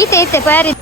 ಈತೆ ಪ್ಯಾರಿ.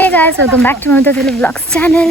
Hey guys, welcome back to my vlogs channel.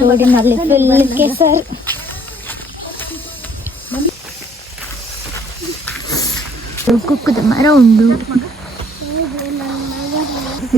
ರೋಡಿನಲ್ಲಿ full ಕೆಸರು. ಕುಕ್ಕುದ ಮರ ಉಂಡು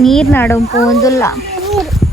ನೀರ್ ನಡುಂ ಪೋಂದುಲ್ಲ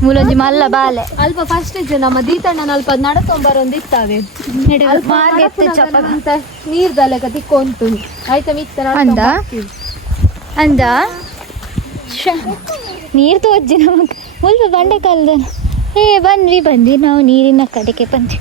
ಮೂಲೊಂಜಿ ಮಲ್ಲ ಬಾಲೆ ಅಲ್ಪ ಫಸ್ಟ್ ನಮ್ಮ ದೀತಣ್ಣನ ಅಲ್ಪ ನಡತೊಂಬರೊಂದಿತ್ತಾವೆ ಅಂತ ನೀರ್ದಲೆಗ ತಿಕ್ಕೊಂತು ಆಯ್ತಾ ಮಿತ್ತ ಅಂದ ಅಂದ ನೀರು ತೋಜ್ಜಿ ನಮಗೆ ಮುಲ್ಪ ಬಂಡೆ ಕಾಲದ ಬಂದ್ವಿ ನಾವು ನೀರಿನ ಕಡೆಗೆ ಬಂದ್ವಿ.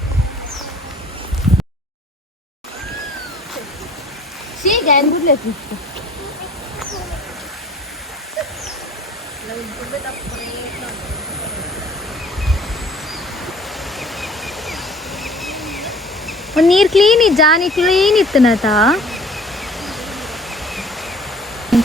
ನೀರು ಕ್ಲೀನ್ ಜಾನಿ ಕ್ಲೀನ್ ಇತ್ತು ನತ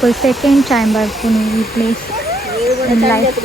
कोई सेकंड टाइम ಬರ್ತೀನಿ ಈ ಪ್ಲೇಸ್ ಲೈಫ್.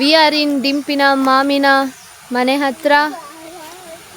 ವಿ ಆರ್ ಇನ್ ಡಿಂಪಿನ ಮಾಮಿನ ಮನೆ ಹತ್ರ.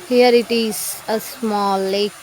Here it is a small lake.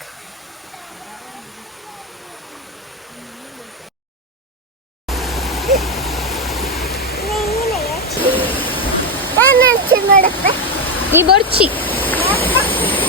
ಈ ಬರ್ಚಿ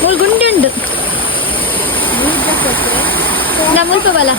ಮೂಲ್ ಗುಂಡಿ ಉಂಡು ನಾ ಮುಲ್ಪ ಬಲ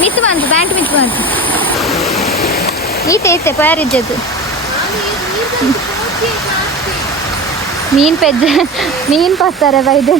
ಮಿತ್ ಬಂತು ಬ್ಯಾಂಟ್ ಮಿತ್ ಬಂತು ಈತೆ ಪ್ಯಾರಿಜ್ಜದು ಮೀನ್ ಪತ್ತಾರೆ ಬೈದೆ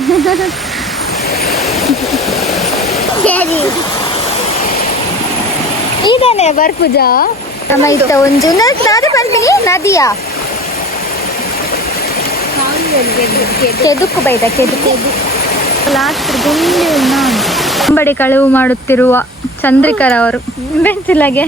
ಇದಾನೆ ಬರ್ಪುಜಾ ನಮ್ಮ ಇತ್ತ ಒಂಜು ನಾದ ಬರ್ತೀನಿ ನದಿಯಾ ಕೆದುಕು ಬೈದ ಕೆದುಕು ಲಾಸ್ಟ್ ಗುಂಡಿ ಅಂಬಡಿ ಕಳವು ಮಾಡುತ್ತಿರುವ ಚಂದ್ರಿಕರವರು ಬೆಂಚಿಲಗೆ.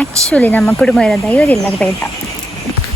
ಆಕ್ಚುಲಿ ನಮ್ಮ ಕುಟುಂಬ ದೈವದಿಲ್ಲ ಬೇಡ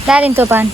ದಾರಿನ ತೋಪಾನ್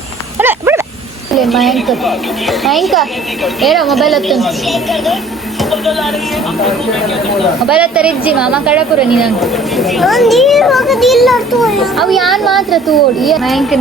ಮಯಂಕ ಹೇಳೋ ಮೊಬೈಲ್ ಮೊಬೈಲ್ ಹತ್ತರಿಜ್ಜಿ ಮಾಮ ಕಡಪುರ ನೀನು ಅವು ಯಾನ್ ಮಾತ್ರ ತೋಡಿ ಮಯಂಕ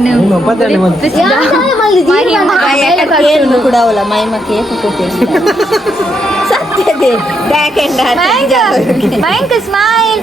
ಸ್ಮೈಲ್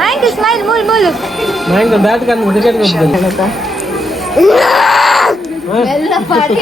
ಮಯಂಕ ಸ್ಮೈಲ್ ಮೂಲ್ ಮೂಲು ಎಲ್ಲ ಪಾಡಿ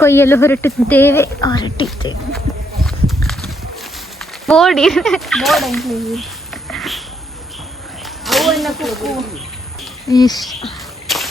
ಕೊಯ್ಯಲು ಹೊರಟಿದ್ದೇವೆ. ಓಡಿ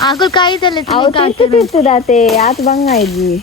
ಆಕಲ್ ಕಾಯ್ದಲ್ಲೇ ಆತ ಬಂಗ ಇದ್ವಿ.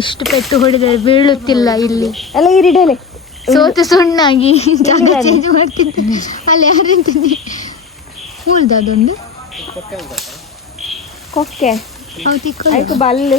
ಎಷ್ಟು ಪೆಟ್ಟು ಹೊಡೆದರೆ ಬೀಳುತ್ತಿಲ್ಲ ಇಲ್ಲಿ ಎಲ್ಲ ಇರಿಡಲೆ ಸೋತು ಸುಣ್ಣಾಗಿ ಜಾಗ ಚೇಂಜ್ ಮಾಡ್ತಿದ್ದೆ. ಅಲ್ಲಿ ಯಾರಿಂತಿದ್ದೆ ಮೂಲ್ದ ಅದೊಂದು ಕೊಕ್ಕೆ ಅವು ತಿಕ್ಕು ಬಲ್ಲು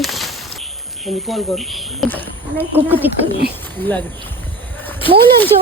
ಕುಕ್ಕು ತಿಕ್ಕು ಮೂಲಂಚು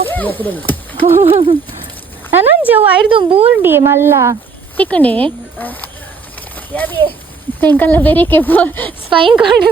ನನಂಚು ಐದು ಬೂರ್ಡಿ ಮಲ್ಲ ತಿಕ್ಕಂಡೆ ತೆಂಕಲ್ಲ ಬೇರೆಕೆ ಸ್ಪೈನ್ ಕೊಂಡು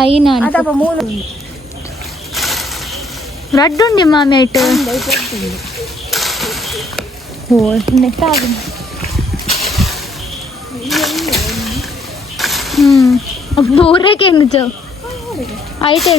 అయినా రడ్డుండి మా మేట్ ఊరేకే ఎందుకు అయితే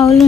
అవును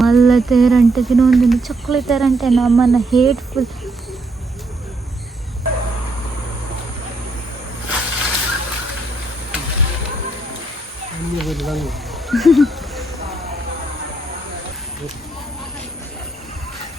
మళ్ళీ తేరంటే తినొంది చొక్కలు తేరంటే నమ్మన్న హేట్ఫుల్.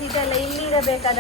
ಇದೆಲ್ಲ ಇಲ್ಲಿರಬೇಕಾದ